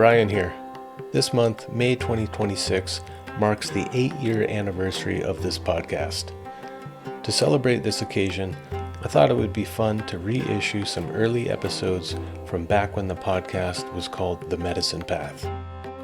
Brian here. This month, May 2026, marks the 8-year anniversary of this podcast. To celebrate this occasion, I thought it would be fun to reissue some early episodes from back when the podcast was called The Medicine Path.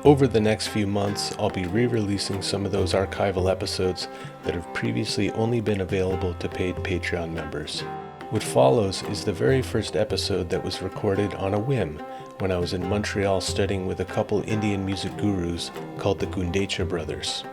Over the next few months, I'll be re-releasing some of those archival episodes that have previously only been available to paid Patreon members. What follows is the very first episode that was recorded on a whim when I was in Montreal studying with a couple Indian music gurus called the Gundecha brothers.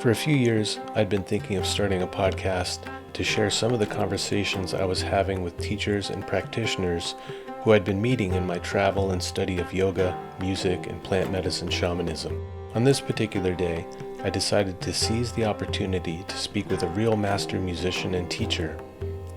For a few years, I'd been thinking of starting a podcast to share some of the conversations I was having with teachers and practitioners who I'd been meeting in my travel and study of yoga, music, and plant medicine shamanism. On this particular day, I decided to seize the opportunity to speak with a real master musician and teacher,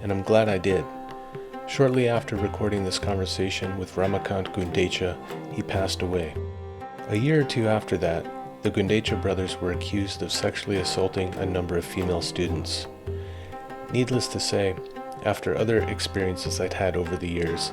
and I'm glad I did. Shortly after recording this conversation with Ramakant Gundecha, he passed away. A year or two after that, the Gundecha brothers were accused of sexually assaulting a number of female students. Needless to say, after other experiences I'd had over the years,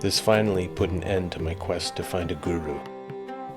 this finally put an end to my quest to find a guru.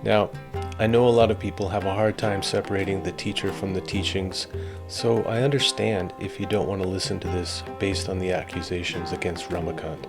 Now, I know a lot of people have a hard time separating the teacher from the teachings, so I understand if you don't want to listen to this based on the accusations against Ramakant.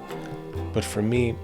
But for me,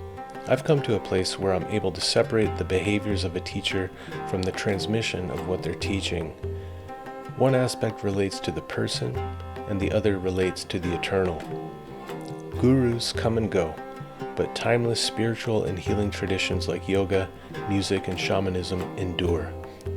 I've come to a place where I'm able to separate the behaviors of a teacher from the transmission of what they're teaching. One aspect relates to the person, and the other relates to the eternal. Gurus come and go, but timeless spiritual and healing traditions like yoga, music, and shamanism endure,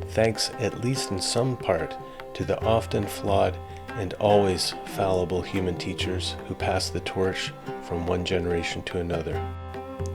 thanks at least in some part to the often flawed and always fallible human teachers who pass the torch from one generation to another.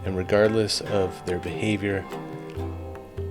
And regardless of their behavior,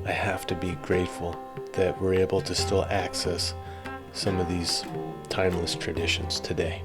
I have to be grateful that we're able to still access some of these timeless traditions today,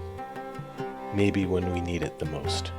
maybe when we need it the most.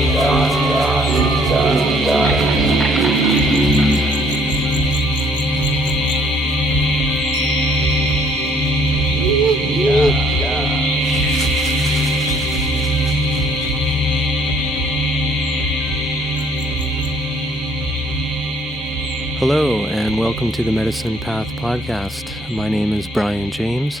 Hello, and welcome to the Medicine Path podcast. My name is Brian James,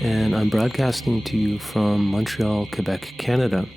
and I'm broadcasting to you from Montreal, Quebec, Canada,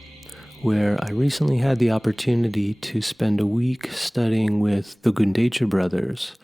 where I recently had the opportunity to spend a week studying with the Gundecha brothers,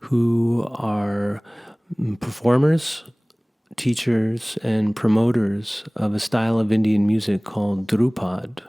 who are performers, teachers, and promoters of a style of Indian music called Dhrupad.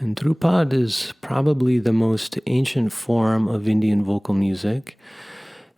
And Dhrupad is probably the most ancient form of Indian vocal music,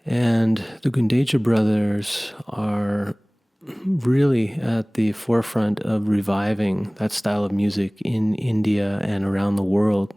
and the Gundecha brothers are really at the forefront of reviving that style of music in India and around the world.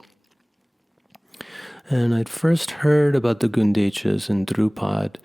And I'd first heard about the Gundechas and Dhrupad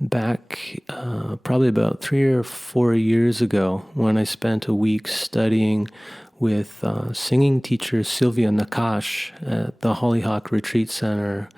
back probably about 3 or 4 years ago when I spent a week studying with singing teacher Sylvia Nakash at the Hollyhock Retreat Center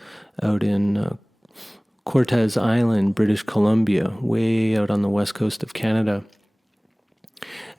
out in Cortes Island, British Columbia, way out on the west coast of Canada.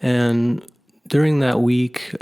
And during that week,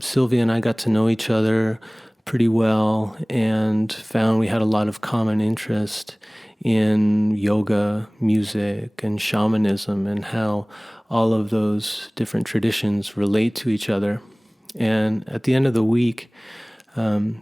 Sylvia and I got to know each other pretty well and found we had a lot of common interest in yoga, music, and shamanism, and how all of those different traditions relate to each other. And at the end of the week,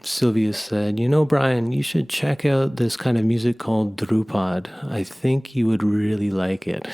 Sylvia said, Brian, you should check out this kind of music called Dhrupad. I think you would really like it.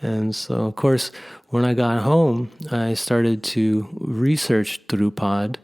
And so, of course, when I got home, I started to research Dhrupad,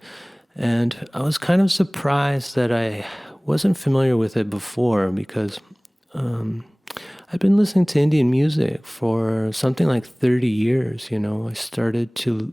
and I was kind of surprised that I wasn't familiar with it before because I've been listening to Indian music for something like 30 years. I started to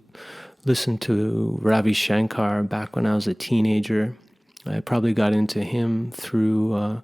listen to Ravi Shankar back when I was a teenager. I probably got into him through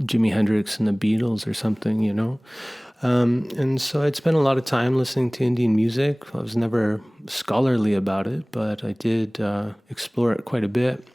Jimi Hendrix and the Beatles or something. And so I'd spent a lot of time listening to Indian music. I was never scholarly about it, but I did explore it quite a bit.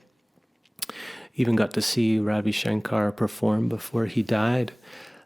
Even got to see Ravi Shankar perform before he died.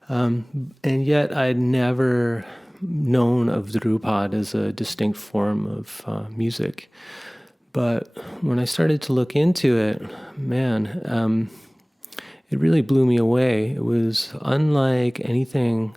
And yet I'd never known of Dhrupad as a distinct form of music. But when I started to look into it, man, it really blew me away. It was unlike anything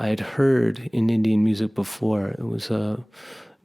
I'd heard in Indian music before. It was a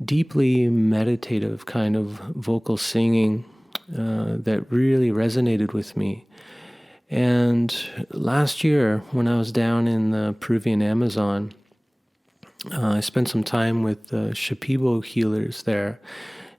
deeply meditative kind of vocal singing that really resonated with me. And last year, when I was down in the Peruvian Amazon, I spent some time with the Shipibo healers there.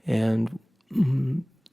And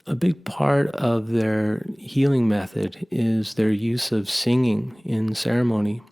a big part of their healing method is their use of singing in ceremony.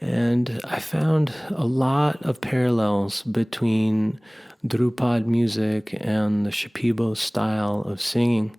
And I found a lot of parallels between Dhrupad music and the Shipibo style of singing.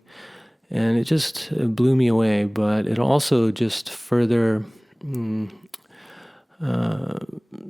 And it just blew me away, but it also just further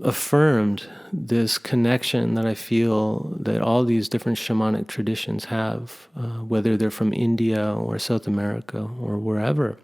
affirmed this connection that I feel that all these different shamanic traditions have, whether they're from India or South America or wherever.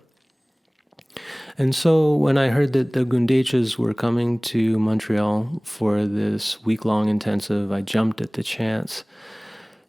And so when I heard that the Gundechas were coming to Montreal for this week-long intensive, I jumped at the chance.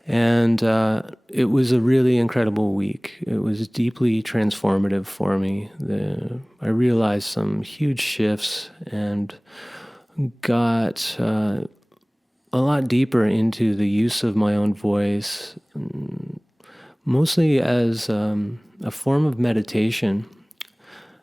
And it was a really incredible week. It was deeply transformative for me. I realized some huge shifts and got a lot deeper into the use of my own voice, mostly as a form of meditation,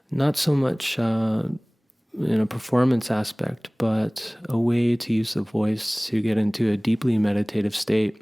not so much in a performance aspect, but a way to use the voice to get into a deeply meditative state.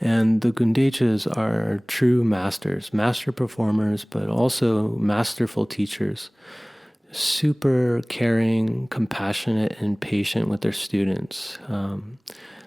And the Gundechas are true masters, master performers, but also masterful teachers. Super caring, compassionate, and patient with their students.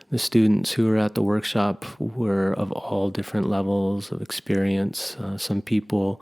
The students who were at the workshop were of all different levels of experience. Some people,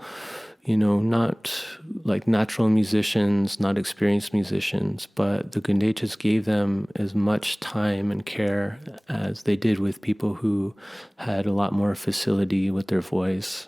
not like natural musicians, not experienced musicians, but the Gundechas gave them as much time and care as they did with people who had a lot more facility with their voice.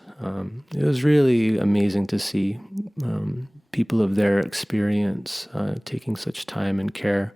It was really amazing to see people of their experience taking such time and care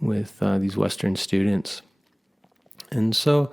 with these Western students. And so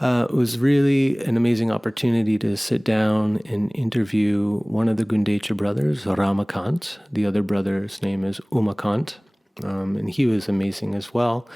it was really an amazing opportunity to sit down and interview one of the Gundecha brothers, Ramakant. The other brother's name is Umakant, and he was amazing as well.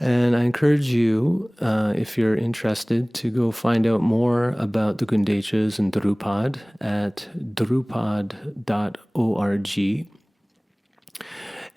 And I encourage you, if you're interested, to go find out more about the Gundechas and Dhrupad at drupad.org.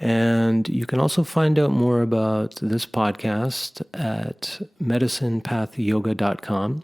And you can also find out more about this podcast at medicinepathyoga.com.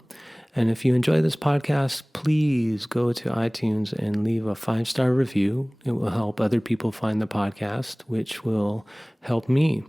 And if you enjoy this podcast, please go to iTunes and leave a 5-star review. It will help other people find the podcast, which will help me.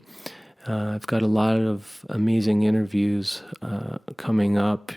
I've got a lot of amazing interviews coming up.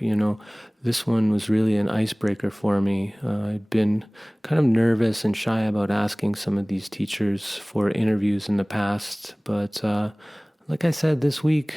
This one was really an icebreaker for me. I'd been kind of nervous and shy about asking some of these teachers for interviews in the past. But like I said, this week,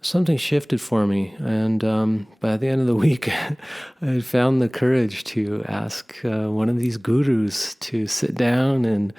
something shifted for me. And by the end of the week, I found the courage to ask one of these gurus to sit down and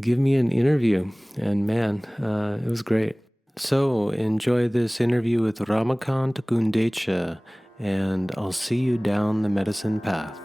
give me an interview. And man, it was great. So enjoy this interview with Ramakant Gundecha, and I'll see you down the medicine path.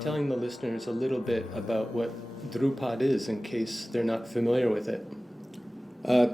telling the listeners a little bit about what Dhrupad is in case they're not familiar with it.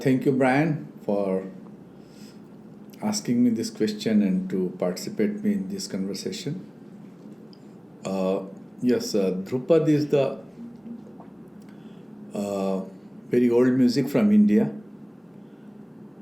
Thank you, Brian, for asking me this question and to participate me in this conversation. Dhrupad is the very old music from India,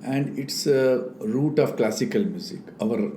and it's a root of classical music, our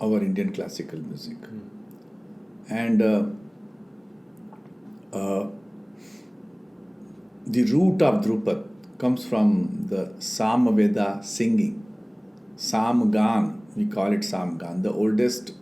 Indian classical music. And the root of Dhrupad comes from the Samaveda singing. Samgan, we call it Samgan, the oldest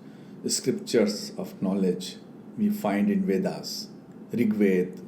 scriptures of knowledge we find in Vedas, Rigved,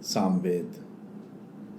Samved.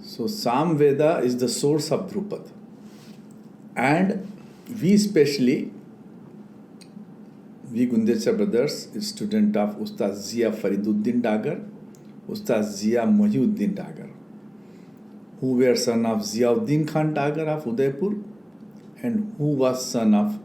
So Samveda is the source of Dhrupad. And we Gundecha brothers, student of Ustad Zia Fariduddin Dagar, Ustad Zia Mohiuddin Dagar, who were son of Ziauddin Khan Dagar of Udaipur, and who was son of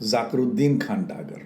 Zakruddin Khan Dagar.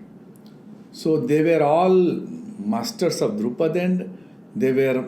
So they were all masters of Dhrupad, and they were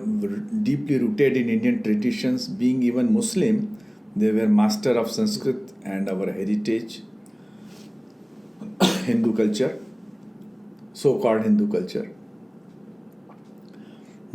deeply rooted in Indian traditions. Being even Muslim, they were master of Sanskrit and our heritage, Hindu culture, so-called Hindu culture.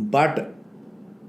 But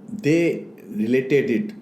they related it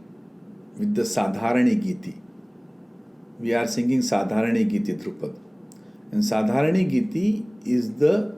with the Sadharani Giti. We are singing Sadharani Giti Dhrupad. And Sadharani Giti is the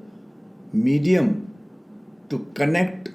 medium to connect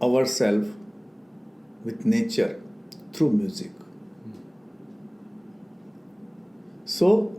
ourselves with nature through music. So,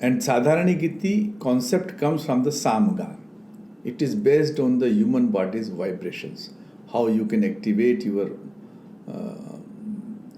and Sadharani Giti concept comes from the Samgan. It is based on the human body's vibrations, how you can activate your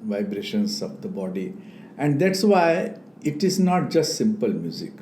vibrations of the body. And that's why it is not just simple music.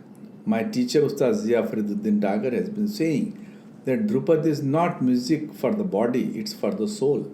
My teacher, Ustad Zia Fariduddin Dagar, has been saying that Dhrupad is not music for the body, it's for the soul.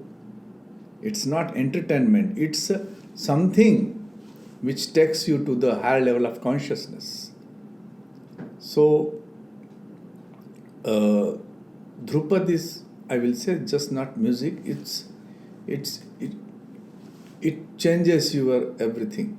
It's not entertainment, it's something which takes you to the higher level of consciousness. So, Dhrupad is, I will say, just not music, it changes your everything.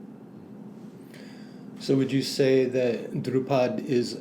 So would you say that Dhrupad is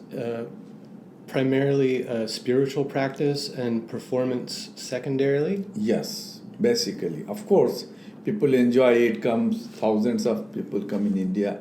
primarily a spiritual practice and performance secondarily? Yes, basically. Of course, people enjoy it, thousands of people come in India,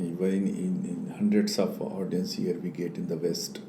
even in hundreds of audience here we get in the West.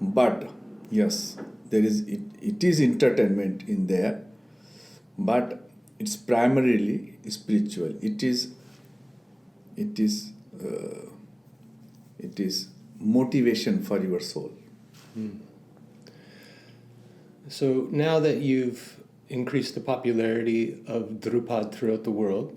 But yes, it is entertainment in there, but it's primarily spiritual. It is motivation for your soul. So now that you've increased the popularity of Dhrupad throughout the world,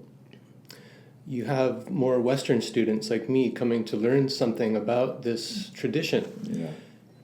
you have more Western students like me coming to learn something about this tradition. Yeah.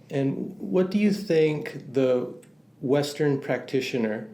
And what do you think the Western practitioner,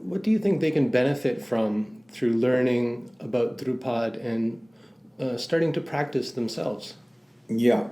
what do you think they can benefit from through learning about Dhrupad and starting to practice themselves? Yeah.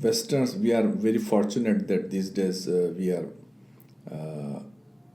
Westerns, we are very fortunate that these days we are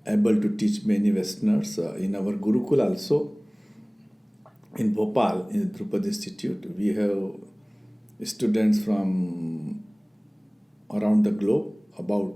able to teach many Westerners. In our Gurukul also, in Bhopal, in the Dhrupad Institute, we have students from around the globe, about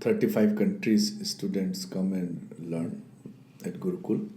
35 countries students come and learn at Gurukul.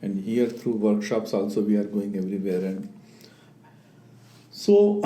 And here through workshops also we are going everywhere. And so,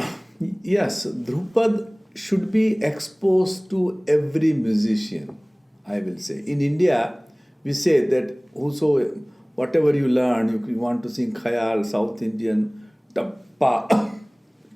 yes, Dhrupad should be exposed to every musician, I will say. In India, we say that whatever you learn, you want to sing Khayal, South Indian, Tappa,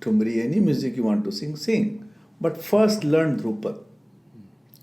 Tumri, any music you want to sing. But first learn Dhrupad.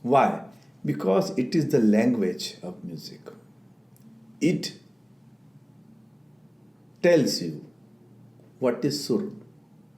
Why? Because it is the language of music. It tells you what is sur,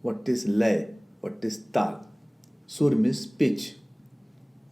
what is lay, what is tal. Sur means pitch.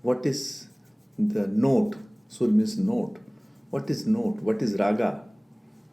What is the note? Sur means note. what is note, what is raga.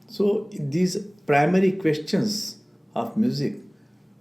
So these primary questions of music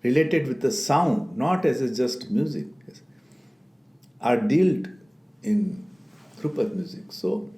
related with the sound, not as a just music, are dealt in Dhrupad music. So,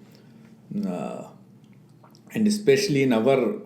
and especially in our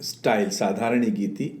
style, Sadharani Giti,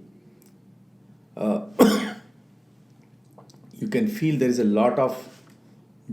you can feel there is a lot of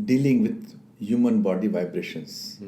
dealing with human body vibrations.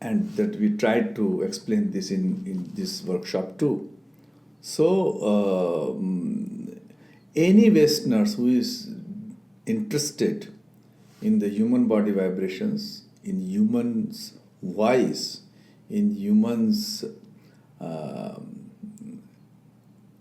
And that we tried to explain this in this workshop too. So, any Westerners who is interested in the human body vibrations, in humans' voice, in humans'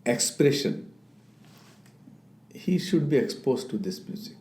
expression, he should be exposed to this music.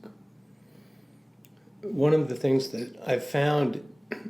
One of the things that I've found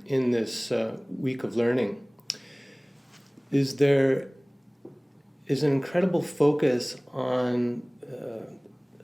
in this week of learning is there is an incredible focus on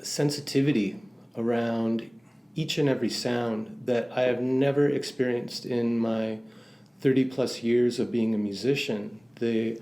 sensitivity around each and every sound that I have never experienced in my 30 plus years of being a musician. The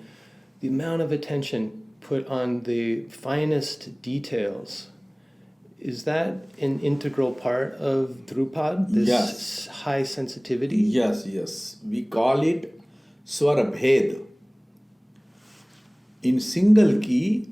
amount of attention put on the finest details, is that an integral part of Dhrupad, this Yes. high sensitivity? Yes. We call it Swara Bhed. In single key,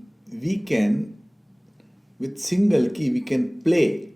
with single key, we can play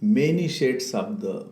many shades of the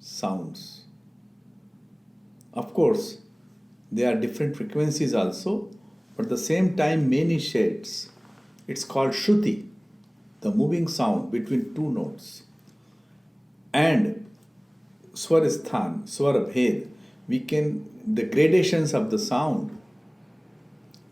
sounds. Of course, there are different frequencies also, but at the same time, many shades. It's called Shruti, the moving sound between two notes. And Swarasthan, Swara Bhed, the gradations of the sound,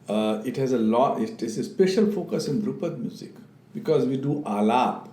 it has it is a special focus in Dhrupad music because we do alap.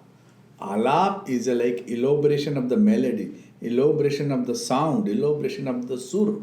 Alap is like elaboration of the melody, elaboration of the sound, elaboration of the sur.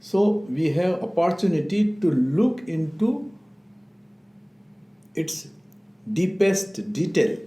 So we have opportunity to look into its deepest detail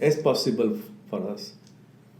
as possible for us.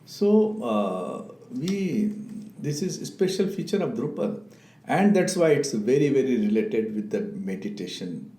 So this is a special feature of Dhrupad, and that's why it's very, very related with the meditation,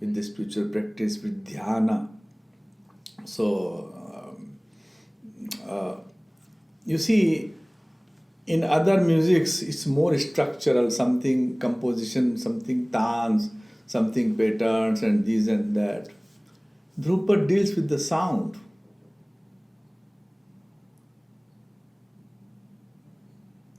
with the spiritual practice, with dhyana. So you see, in other musics, it's more structural, something composition, something tans, something patterns, and this and that. Dhrupad deals with the sound.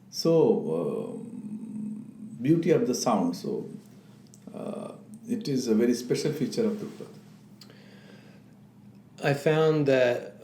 So, beauty of the sound. So, it is a very special feature of Dhrupad. I found that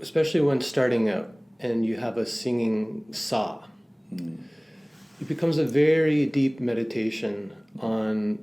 especially when starting out and you have a singing sa, it becomes a very deep meditation on,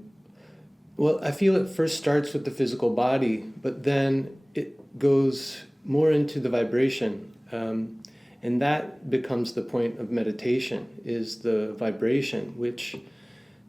well, I feel it first starts with the physical body, but then it goes more into the vibration. And that becomes the point of meditation, is the vibration, which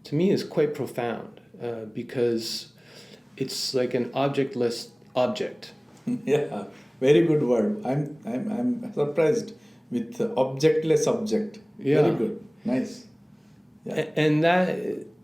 to me is quite profound because it's like an objectless object. Yeah, very good word. I'm surprised with objectless object. Yeah. Very good. Nice. Yeah. And that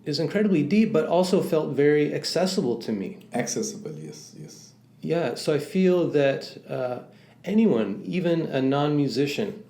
is incredibly deep, but also felt very accessible to me. Accessible, yes. Yeah, so I feel that anyone, even a non-musician,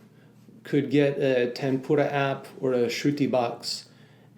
could get a Tanpura app or a Shruti box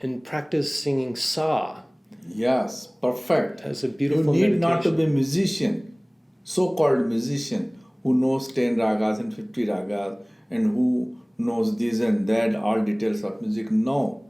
and practice singing sa. Yes, perfect. As a beautiful You need meditation. not to be a musician, so-called musician, who knows 10 ragas and 50 ragas and who knows this and that, all details of music. No.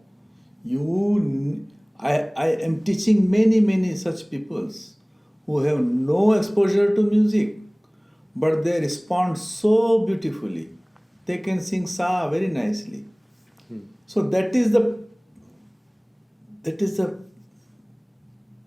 I am teaching many such peoples who have no exposure to music, but they respond so beautifully. They can sing sa very nicely. So that is the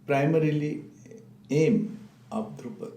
primarily aim of Dhrupad.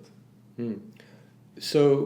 So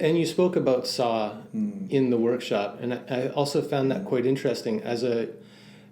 and you spoke about sa in the workshop, and I also found that quite interesting. As a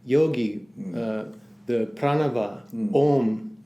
yogi, the pranava, Om,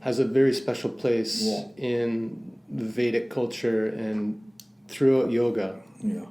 has a very special place in the Vedic culture and throughout yoga. Yeah.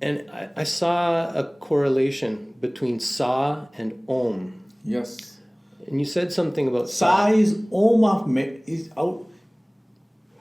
And I saw a correlation between Sa and Om. Yes. And you said something about Sa is Om is out.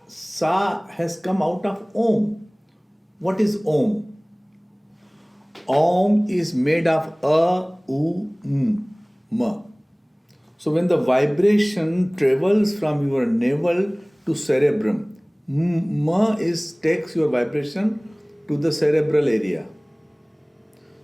Sa has come out of Om. What is Om? Om is made of A, U, M, Ma. So when the vibration travels from your navel to cerebrum, Ma takes your vibration to the cerebral area.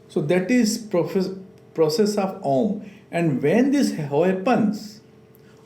So that is process of Om. And when this happens,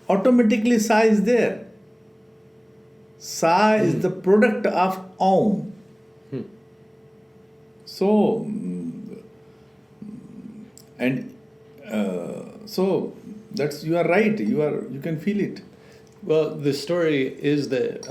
automatically Sa is there. Sa is the product of Om. So, so that's, you are right. You can feel it. Well, the story is that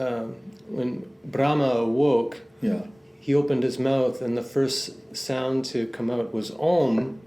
when Brahma awoke, Yeah. he opened his mouth, and the first sound to come out was Om,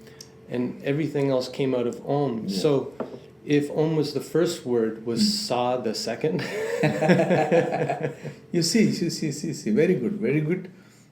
and everything else came out of Om. Yeah. So, if Om was the first word, was Sa the second? You see. Very good, very good.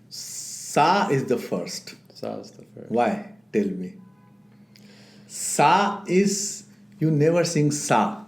Sa is the first. Sa is the first. Why? Tell me. Sa is, you never sing Sa.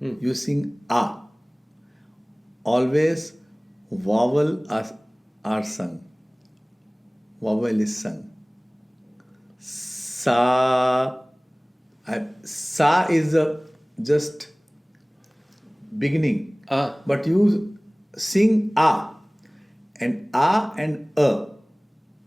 You sing A. Always vowel are sung. Vowel is sung. Sa. Sa is just beginning. But you sing A. And A and A.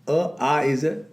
A is a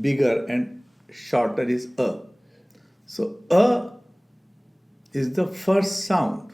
bigger and shorter is A. So A is the first sound.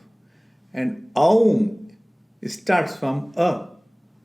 And Aum starts from A.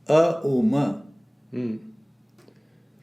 A-U-M.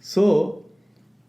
So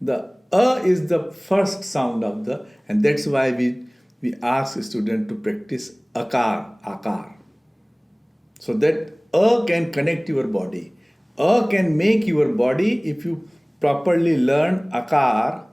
the A is the first sound of the, and that's why we ask students to practice akar. So that A can connect your body. A can make your body, if you properly learn akar,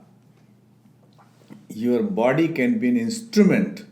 your body can be an instrument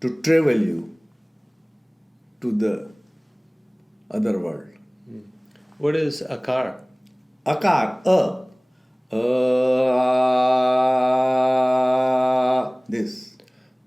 to travel you to the other world. What is Akar? Akar, this.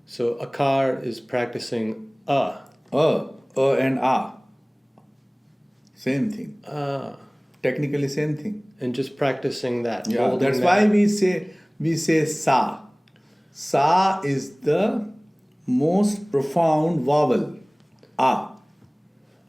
So Akar is practicing And A. Same thing. Technically same thing. And just practicing that. Yeah, that's why we say Sa. Sa is the most profound vowel. A.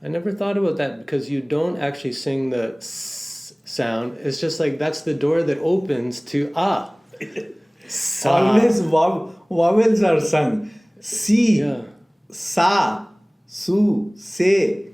I never thought about that, because you don't actually sing the S sound. It's just like that's the door that opens to A. Sa. Always vowels are sung. Si, Sa, Su, Se,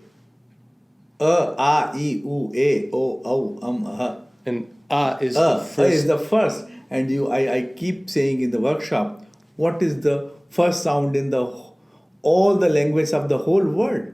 A, I, U, A, O, A. And A is A the first. is the first. And I keep saying in the workshop, what is the first sound in all the language of the whole world?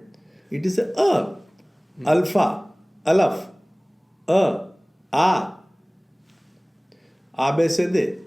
It is A. Alpha, Alaf, A, ABCD.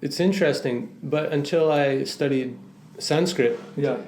It's interesting, but until I studied Sanskrit, Yeah.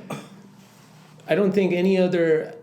I don't think any other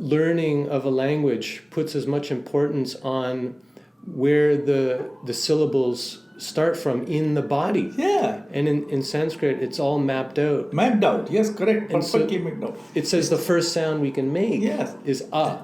learning of a language puts as much importance on where the syllables start from in the body. Yeah. And in Sanskrit, it's all mapped out. Mapped out. Yes, correct. And so Perfectly mapped out. It says the first sound we can make is A.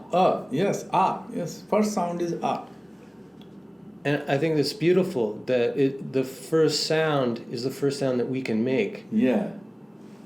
Yes, A. Yes, first sound is A. And I think it's beautiful that the first sound is the first sound that we can make. Yeah.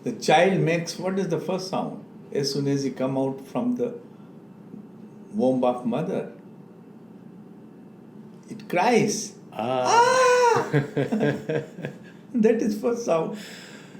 The child makes, what is the first sound? As soon as he come out from the womb of mother, it cries. That is first sound.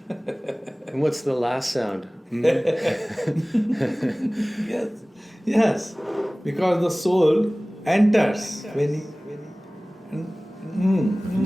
And what's the last sound? Yes. Because the soul enters when he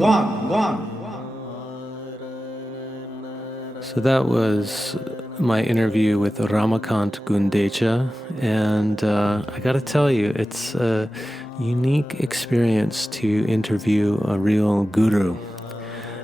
gone. So that was my interview with Ramakant Gundecha, and I gotta tell you, it's a unique experience to interview a real guru.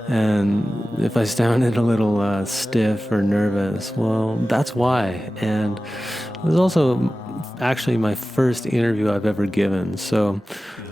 And if I sounded a little stiff or nervous, well, that's why. And it was also actually my first interview I've ever given. So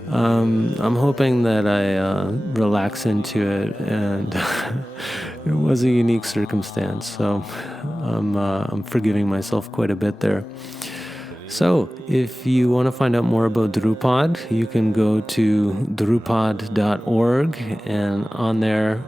I'm hoping that I relax into it, and it was a unique circumstance. So I'm forgiving myself quite a bit there. So, if you want to find out more about Dhrupad, you can go to dhrupad.org, and on there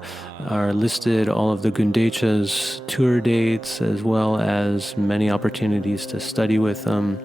are listed all of the Gundecha's tour dates, as well as many opportunities to study with them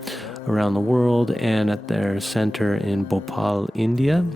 around the world and at their center in Bhopal, India.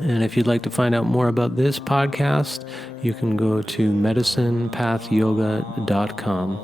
And if you'd like to find out more about this podcast, you can go to medicinepathyoga.com.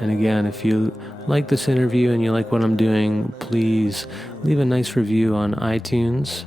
And again, if you like this interview and you like what I'm doing, please leave a nice review on iTunes.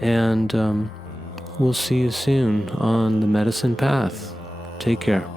And we'll see you soon on the medicine path. Take care.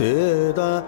Te da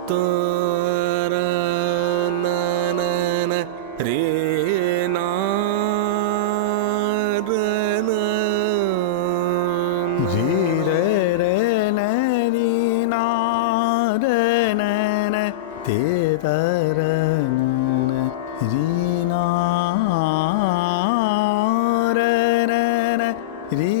Re